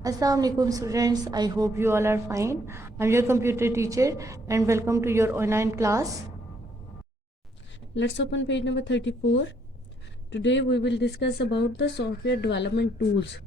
Assalamualaikum students, I hope you all are fine. I'm your computer teacher and welcome to your online class. Let's open page number 34. Today we will discuss about the software development tools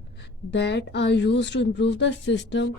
that are used to improve the system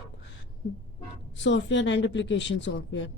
software and application software.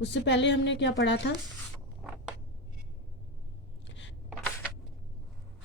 उससे पहले हमने क्या पढ़ा था?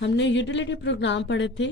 हमने utility programme पढ़े थे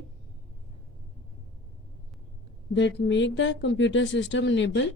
that make the computer system enable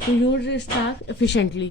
to use its task efficiently.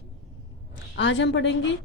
आज हम पढ़ेंगे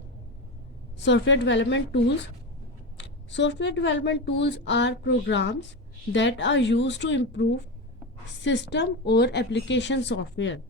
software development tools. Software development tools are programs that are used to improve system और एप्लीकेशन सॉफ्टवेयर.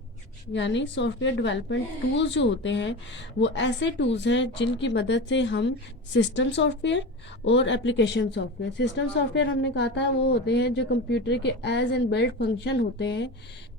यानी सॉफ्टवेयर डेवलपमेंट टूल्स जो होते हैं वो ऐसे टूल्स हैं जिनकी मदद से हम सिस्टम सॉफ्टवेयर और एप्लीकेशन सॉफ्टवेयर. सिस्टम सॉफ्टवेयर हमने कहा था वो होते हैं जो कंप्यूटर के एज एंड बिल्ट फंक्शन होते हैं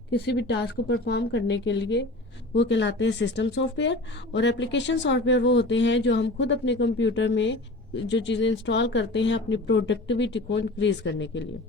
किसी भी टास्क को परफॉर्म करने के लिए, वो कहलाते हैं सिस्टम सॉफ्टवेयर. और एप्लीकेशन सॉफ्टवेयर वो होते हैं जो हम खुद अपने कंप्यूटर में जो चीज़ें इंस्टॉल करते हैं अपनी प्रोडक्टिविटी को इंक्रीज करने के लिए.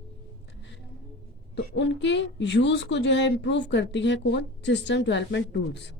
तो उनके यूज़ को जो है इम्प्रूव करती है कौन? System development tools.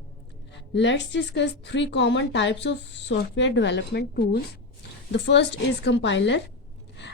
Let's discuss 3 common types of software development tools. The first is compiler.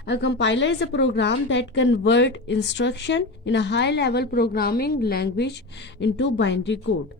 A compiler is a program that convert instruction in a high level programming language into binary code.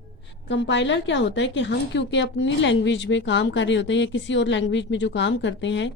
Compiler क्या होता है कि हम क्योंकि अपनी language में काम कर रहे होते हैं या किसी और लैंग्वेज में जो काम करते हैं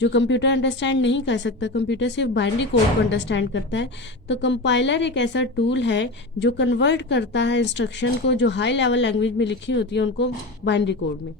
जो कंप्यूटर अंडरस्टैंड नहीं कर सकता, कंप्यूटर सिर्फ बाइनरी कोड को अंडरस्टैंड करता है, तो कंपाइलर एक ऐसा टूल है जो कन्वर्ट करता है इंस्ट्रक्शन को जो हाई लेवल लैंग्वेज में लिखी होती है उनको बाइनरी कोड में.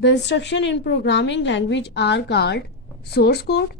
The instruction in programming language are called source code.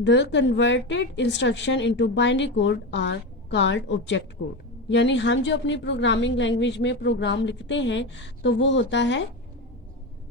The converted instruction into binary code are called object code. यानी हम जो अपनी प्रोग्रामिंग लैंग्वेज में प्रोग्राम लिखते हैं तो वो होता है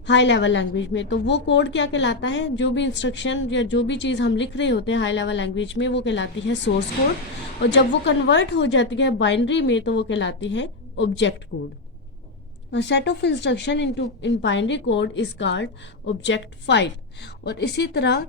हाई लेवल लैंग्वेज में. तो वो कोड क्या कहलाता है? जो भी इंस्ट्रक्शन या जो भी चीज़ हम लिख रहे होते हैं हाई लेवल लैंग्वेज में वो कहलाती है सोर्स कोड, और जब वो कन्वर्ट हो जाती है बाइनरी में तो वो कहलाती है object code. A set of instruction in binary code is called object file. और इसी तरह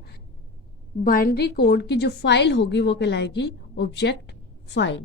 बाइनरी कोड की जो फाइल होगी वो कहलाएगी ऑब्जेक्ट फाइल.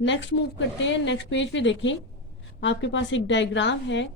नेक्स्ट मूव करते हैं. नेक्स्ट पेज पे देखें, आपके पास एक डायग्राम है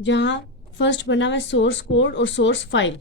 जहाँ फर्स्ट बना हुआ है सोर्स कोड और सोर्स फाइल.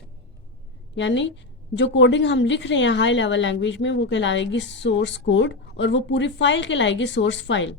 यानी जो कोडिंग हम लिख रहे हैं हाई लेवल लैंग्वेज में वो कहलाएगी सोर्स कोड और वो पूरी फाइल कहलाएगी सोर्स फाइल.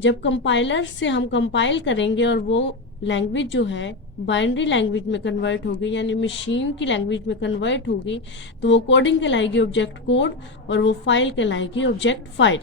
जब कंपाइलर से हम कंपाइल करेंगे और वो लैंग्वेज जो है बाइनरी लैंग्वेज में कन्वर्ट होगी यानी मशीन की लैंग्वेज में कन्वर्ट होगी तो वो कोडिंग कहलाएगी ऑब्जेक्ट कोड और वो फाइल कहलाएगी ऑब्जेक्ट फाइल.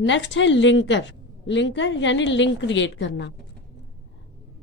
नेक्स्ट है लिंकर. लिंकर यानी लिंक क्रिएट करना.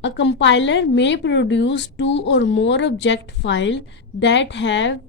A compiler may produce 2 or more object file that have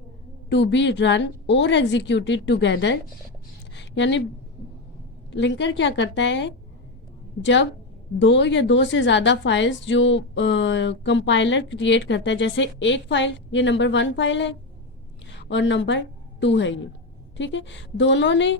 to be run or executed together. यानी लिंकर क्या करता है? जब 2 या 2 से ज़्यादा फाइल्स जो कंपाइलर क्रिएट करता है, जैसे एक फाइल ये नंबर 1 फाइल है और नंबर 2 है ये, ठीक है, दोनों ने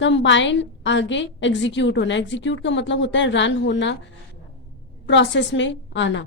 कंबाइन आगे एग्जीक्यूट होना. एग्जीक्यूट का मतलब होता है रन होना, प्रोसेस में आना.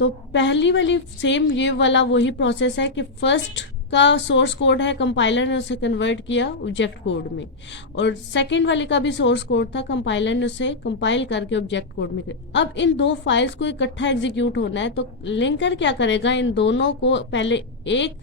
तो पहली वाली सेम ये वाला वही प्रोसेस है कि फर्स्ट का सोर्स कोड है, कंपाइलर ने उसे कन्वर्ट किया ऑब्जेक्ट कोड में, और सेकंड वाले का भी सोर्स कोड था, कंपाइलर ने उसे कंपाइल करके ऑब्जेक्ट कोड में किया. अब इन 2 फाइल्स को इकट्ठा एग्जीक्यूट होना है तो लिंकर क्या करेगा? इन दोनों को पहले एक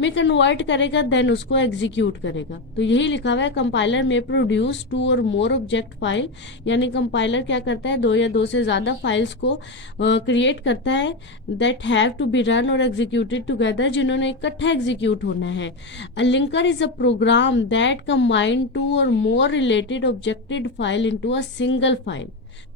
में कन्वर्ट करेगा देन उसको एग्जीक्यूट करेगा. तो यही लिखा हुआ है कंपाइलर में produce 2 or more object file. यानी कंपाइलर क्या करता है? 2 या 2 से ज़्यादा फाइल्स को क्रिएट करता है that have to be run और एग्जीक्यूटेड टुगेदर, जिन्होंने इकट्ठा एग्जीक्यूट होना है. A linker is a program that combine 2 or more related objected file into a single file.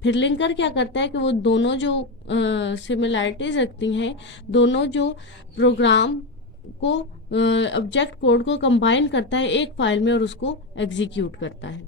फिर लिंकर क्या करता है कि वो दोनों जो सिमिलैरिटीज रखती हैं, दोनों जो प्रोग्राम को ऑब्जेक्ट कोड को कंबाइन करता है एक फाइल में और उसको एग्जीक्यूट करता है.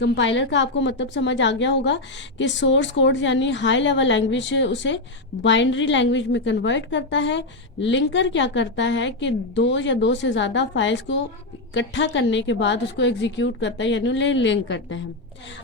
कंपाइलर का आपको मतलब समझ आ गया होगा कि सोर्स कोड यानी हाई लेवल लैंग्वेज उसे बाइनरी लैंग्वेज में कन्वर्ट करता है. लिंकर क्या करता है कि 2 या 2 से ज़्यादा फाइल्स को इकट्ठा करने के बाद उसको एग्जीक्यूट करता है यानी उन्हें लिंक करता है.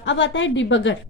अब आता है डिबगर.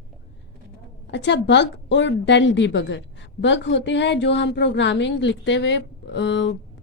अच्छा, बग और देन डिबगर. बग होते हैं जो हम प्रोग्रामिंग लिखते हुए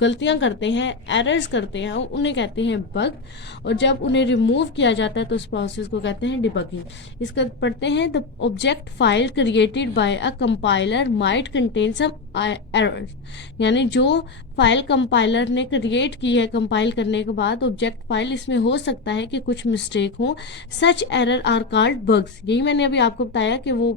गलतियां करते हैं, एरर्स करते हैं, उन्हें कहते हैं बग। और जब उन्हें रिमूव किया जाता है तो उस प्रोसेस को कहते हैं डिबगिंग। इसका पढ़ते हैं, the object file created by a compiler might contain some errors. यानी जो फाइल कंपाइलर ने क्रिएट की है कंपाइल करने के बाद ऑब्जेक्ट फाइल, इसमें हो सकता है कि कुछ मिस्टेक हो। सच एरर आर कॉल्ड बग्स। यही मैंने अभी आपको बताया कि वो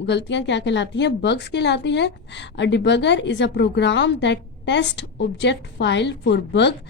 गलतियां क्या कहलाती हैं, बग्स कहलाती है। A debugger is a program that test object file for bug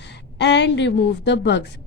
and remove the bugs.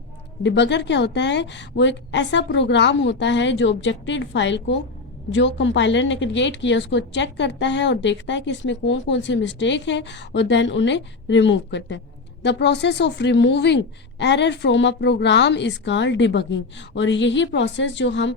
Debugger क्या होता है, वो एक ऐसा प्रोग्राम होता है जो ऑब्जेक्टेड फाइल को, जो कंपाइलर ने क्रिएट किया, उसको चेक करता है और देखता है कि इसमें कौन कौन से मिस्टेक है और देन उन्हें रिमूव करता है। The process of removing error from a program is called debugging. और यही प्रोसेस जो हम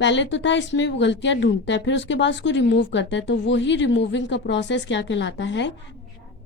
पहले तो था इसमें वो गलतियां ढूंढता है, फिर उसके बाद उसको रिमूव करता है, तो वही रिमूविंग का प्रोसेस क्या कहलाता है,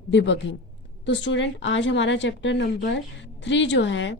डिबगिंग। तो स्टूडेंट आज हमारा चैप्टर नंबर 3 जो है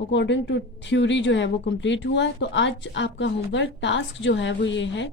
अकॉर्डिंग टू थ्योरी जो है वो कंप्लीट हुआ। तो आज आपका होमवर्क टास्क जो है वो ये है,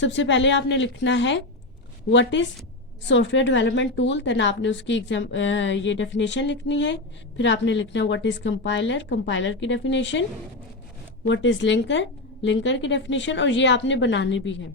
सबसे पहले आपने लिखना है what is software development tool, then आपने उसकी ये डेफिनेशन लिखनी है। फिर आपने लिखना है व्हाट इज कंपाइलर, कंपाइलर की definition. What is linker, linker की डेफिनेशन। और ये आपने बनानी भी है,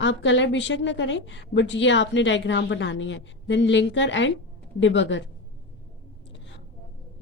आप कलर बेशक ना करें बट ये आपने डायग्राम बनानी है। Then linker and debugger.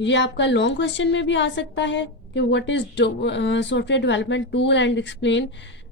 ये आपका लॉन्ग क्वेश्चन में भी आ सकता है कि what is software development tool and explain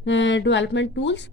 development tools.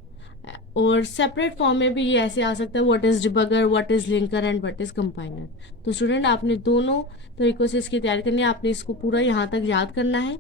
और सेपरेट फॉर्म में भी ये ऐसे आ सकता है, what is debugger, what is linker and what is compiler. तो स्टूडेंट आपने दोनों तरीकों से इसकी तैयारी करनी है, आपने इसको पूरा यहाँ तक याद करना है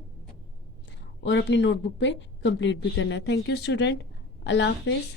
और अपनी नोटबुक पे कंप्लीट भी करना है। थैंक यू स्टूडेंट, अल्लाह हाफिज़।